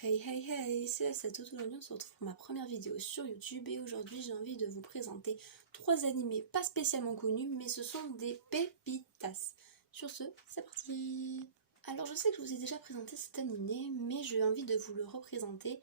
Hey hey hey, c'est Asato, aujourd'hui on se retrouve pour ma première vidéo sur YouTube et aujourd'hui j'ai envie de vous présenter 3 animés pas spécialement connus mais ce sont des pépitas. Sur ce, c'est parti. Alors je sais que je vous ai déjà présenté cet animé mais j'ai envie de vous le représenter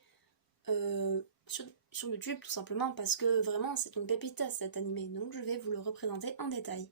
sur YouTube tout simplement parce que vraiment c'est une pépita cet animé donc je vais vous le représenter en détail.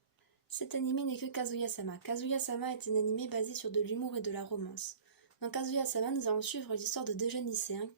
Cet animé n'est que Kazuya-sama. Kazuya-sama est un animé basé sur de l'humour et de la romance. Dans Kazuya-sama, nous allons suivre l'histoire de deux jeunes lycéens,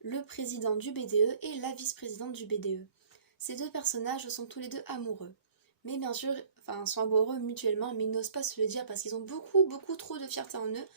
le président du BDE et la vice-présidente du BDE. Ces deux personnages sont tous les deux amoureux. Mais bien sûr, sont amoureux mutuellement, mais ils n'osent pas se le dire parce qu'ils ont beaucoup trop de fierté en eux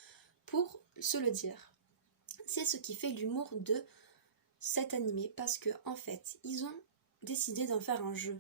pour se le dire. C'est ce qui fait l'humour de cet animé parce que, en fait, ils ont décidé d'en faire un jeu.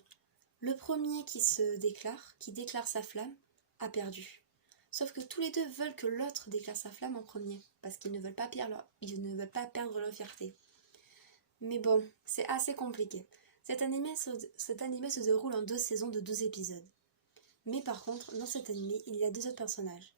Le premier qui déclare sa flamme, a perdu. Sauf que tous les deux veulent que l'autre déclare sa flamme en premier, parce qu'ils ne veulent pas perdre leur fierté. Mais bon, c'est assez compliqué. Cet animé se déroule en 2 saisons de 12 épisodes. Mais par contre, dans cet animé, il y a 2 autres personnages.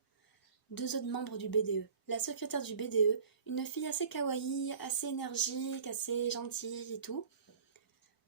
2 autres membres du BDE. La secrétaire du BDE, une fille assez kawaii, assez énergique, assez gentille et tout,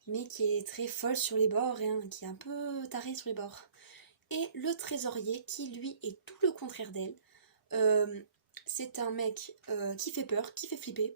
mais qui est très folle sur les bords, qui est un peu tarée sur les bords. Et le trésorier, qui lui est tout le contraire d'elle. C'est un mec qui fait peur, qui fait flipper,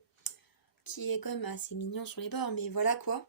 qui est quand même assez mignon sur les bords, mais voilà quoi.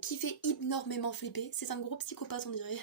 Qui fait énormément flipper, c'est un gros psychopathe on dirait.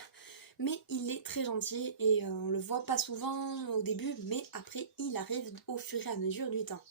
Mais il est très gentil et on le voit pas souvent au début, mais après il arrive au fur et à mesure du temps.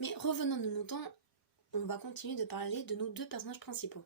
Mais revenons à nos moutons, on va continuer de parler de nos 2 personnages principaux.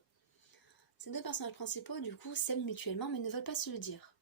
Ces 2 personnages principaux, du coup, s'aiment mutuellement mais ne veulent pas se le dire.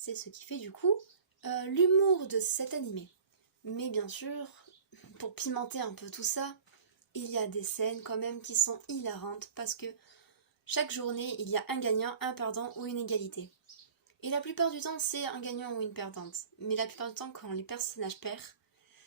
C'est ce qui fait, du coup, l'humour de cet animé. Mais bien sûr, pour pimenter un peu tout ça, il y a des scènes quand même qui sont hilarantes parce que chaque journée, il y a un gagnant, un perdant ou une égalité. Et la plupart du temps, c'est un gagnant ou une perdante. Mais la plupart du temps, quand les personnages perdent,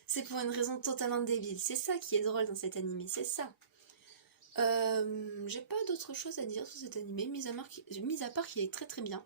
c'est pour une raison totalement débile. C'est ça qui est drôle dans cet animé, c'est ça. J'ai pas d'autre chose à dire sur cet animé, mis à part qu'il est très bien.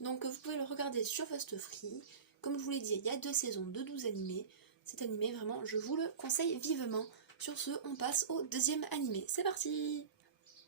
Donc vous pouvez le regarder sur Fast Free. Comme je vous l'ai dit, il y a 2 saisons de 12 animés. Cet animé, vraiment, je vous le conseille vivement. Sur ce, on passe au 2e animé. C'est parti!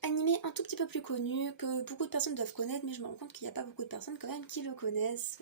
Animé un tout petit peu plus connu, que beaucoup de personnes doivent connaître, mais je me rends compte qu'il n'y a pas beaucoup de personnes quand même qui le connaissent.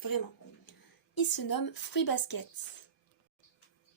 Vraiment. Il se nomme Fruit Basket.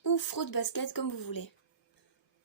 Ou Fruit Basket, comme vous voulez.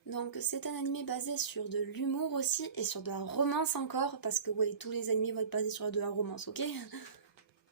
Donc c'est un animé basé sur de l'humour aussi, et sur de la romance encore, parce que ouais, tous les animés vont être basés sur de la romance, ok?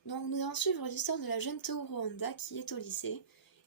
Donc nous allons suivre l'histoire de la jeune Toru Honda qui est au lycée,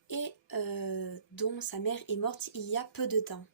et dont sa mère est morte il y a peu de temps.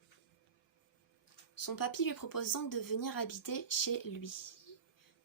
Son papy lui propose donc de venir habiter chez lui.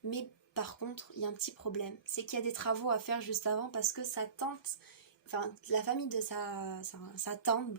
Mais par contre, il y a un petit problème, c'est qu'il y a des travaux à faire juste avant parce que sa tante, la famille de sa tante,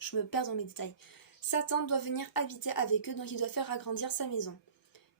je me perds dans mes détails, sa tante doit venir habiter avec eux, donc il doit faire agrandir sa maison.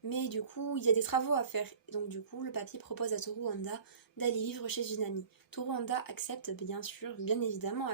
Mais du coup, il y a des travaux à faire. Donc du coup, le papy propose à Toru Honda d'aller vivre chez une amie. Toru Honda accepte, bien sûr, bien évidemment,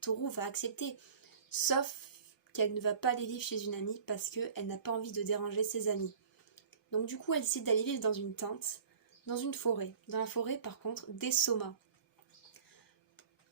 Toru va accepter. Sauf qu'elle ne va pas aller vivre chez une amie parce qu'elle n'a pas envie de déranger ses amis. Donc du coup, elle décide d'aller vivre dans une tente, dans une forêt. Dans la forêt, par contre, des somas.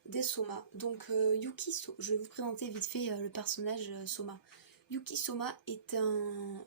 Des somas. Donc je vais vous présenter vite fait le personnage Soma. Yuki Soma est un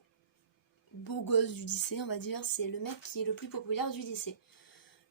beau gosse du lycée, on va dire. C'est le mec qui est le plus populaire du lycée.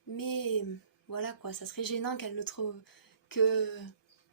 Mais voilà quoi, ça serait gênant qu'elle le trouve. Que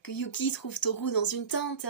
Yuki trouve Toru dans une tente,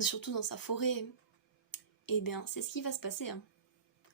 surtout dans sa forêt. Et bien, c'est ce qui va se passer.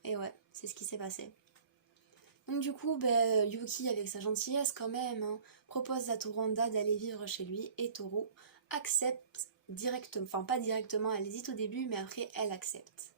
Et ouais, c'est ce qui s'est passé. Donc du coup, Yuki, avec sa gentillesse quand même, propose à Toru Honda d'aller vivre chez lui. Et Toru accepte directement. Enfin, pas directement, elle hésite au début, mais après, elle accepte.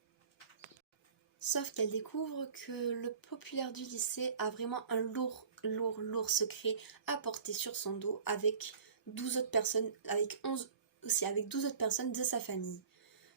Sauf qu'elle découvre que le populaire du lycée a vraiment un lourd secret à porter sur son dos avec 12 autres personnes, avec 12 autres personnes de sa famille.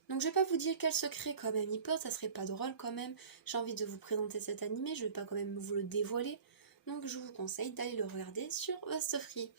Donc je vais pas vous dire quel secret quand même il porte, ça serait pas drôle quand même. J'ai envie de vous présenter cet animé, je vais pas quand même vous le dévoiler. Donc je vous conseille d'aller le regarder sur Fast Free.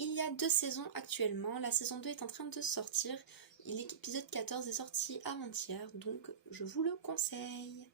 Il y a 2 saisons actuellement, la saison 2 est en train de sortir. L'épisode 14 est sorti avant-hier, donc je vous le conseille.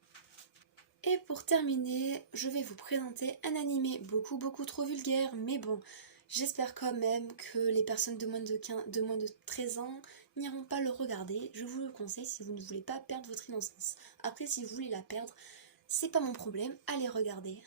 Et pour terminer, je vais vous présenter un animé beaucoup trop vulgaire, mais bon, J'espère quand même que les personnes de moins de 13 ans n'iront pas le regarder. Je vous le conseille si vous ne voulez pas perdre votre innocence. Après, si vous voulez la perdre, c'est pas mon problème, allez regarder.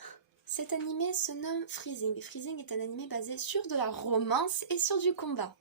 Cet animé se nomme Freezing. Freezing est un animé basé sur de la romance et sur du combat.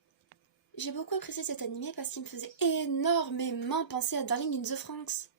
J'ai beaucoup apprécié cet animé parce qu'il me faisait énormément penser à Darling in the Franxx.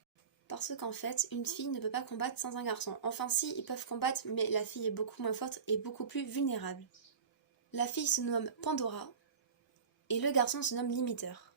Parce qu'en fait, une fille ne peut pas combattre sans un garçon. Enfin si, ils peuvent combattre, mais la fille est beaucoup moins forte et beaucoup plus vulnérable. La fille se nomme Pandora et le garçon se nomme Limiteur.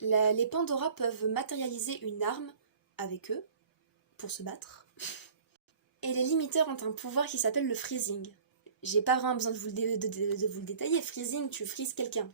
Les Pandora peuvent matérialiser une arme avec eux pour se battre. Et les Limiteurs ont un pouvoir qui s'appelle le Freezing. J'ai pas vraiment besoin de vous le détailler, Freezing, tu frises quelqu'un.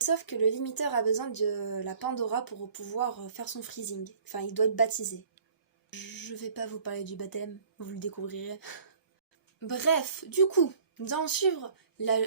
Sauf que le Limiteur a besoin de la Pandora pour pouvoir faire son Freezing. Enfin, il doit être baptisé. Je vais pas vous parler du baptême, vous le découvrirez. Bref, du coup, nous allons suivre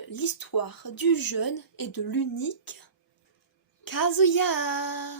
l'histoire du jeune et de l'unique Kazuya.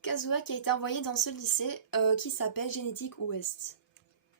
Kazuya qui a été envoyé dans ce lycée qui s'appelle Genetic West.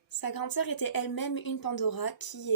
Sa grande sœur était elle-même une Pandora qui a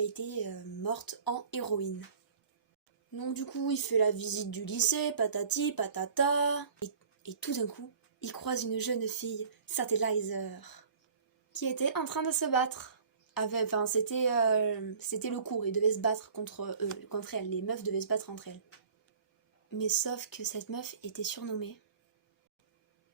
été morte en héroïne. Donc du coup, il fait la visite du lycée, patati, patata. Et tout d'un coup, il croise une jeune fille, Satellizer, qui était en train de se battre. C'était le cours, ils devaient se battre contre elle. Les meufs devaient se battre entre elles. Mais sauf que cette meuf était surnommée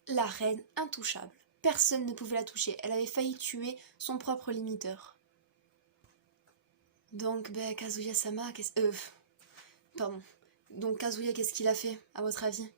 la reine intouchable. Personne ne pouvait la toucher. Elle avait failli tuer son propre limiteur. Donc, Kazuya-sama, Pardon. Donc Kazuya, qu'est-ce qu'il a fait, à votre avis?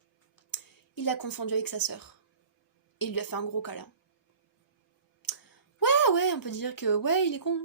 Il l'a confondu avec sa sœur. Et il lui a fait un gros câlin. Ouais, on peut dire que, ouais, il est con.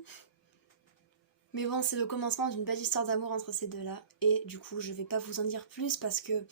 Mais bon, c'est le commencement d'une belle histoire d'amour entre ces deux-là. Et du coup, je vais pas vous en dire plus parce que,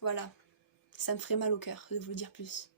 voilà, ça me ferait mal au cœur de vous le dire plus.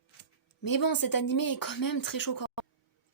Mais bon, cet animé est quand même très choquant.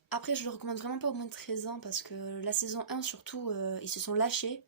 Après, je le recommande vraiment pas au moins de 13 ans parce que la saison 1, surtout, ils se sont lâchés.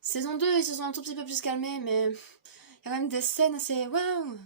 Saison 2, ils se sont un tout petit peu plus calmés, mais il y a quand même des scènes assez waouh.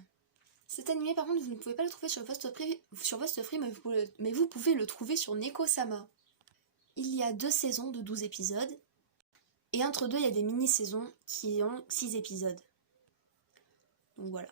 Cet animé, par contre, vous ne pouvez pas le trouver sur Free, mais vous pouvez le trouver sur Neko-sama. Il y a 2 saisons de 12 épisodes, et entre deux, il y a des mini-saisons qui ont 6 épisodes. Donc voilà.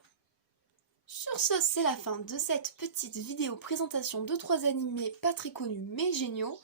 Sur ce, c'est la fin de cette petite vidéo présentation de 3 animés pas très connus mais géniaux.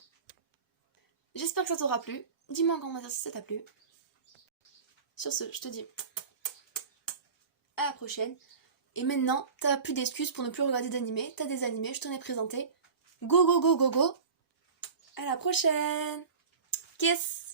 J'espère que ça t'aura plu. Dis-moi en commentaire si ça t'a plu. Sur ce, je te dis à la prochaine. Et maintenant, t'as plus d'excuses pour ne plus regarder d'animés. T'as des animés, je t'en ai présenté. Go, go, go, go, go. À la prochaine. Kiss.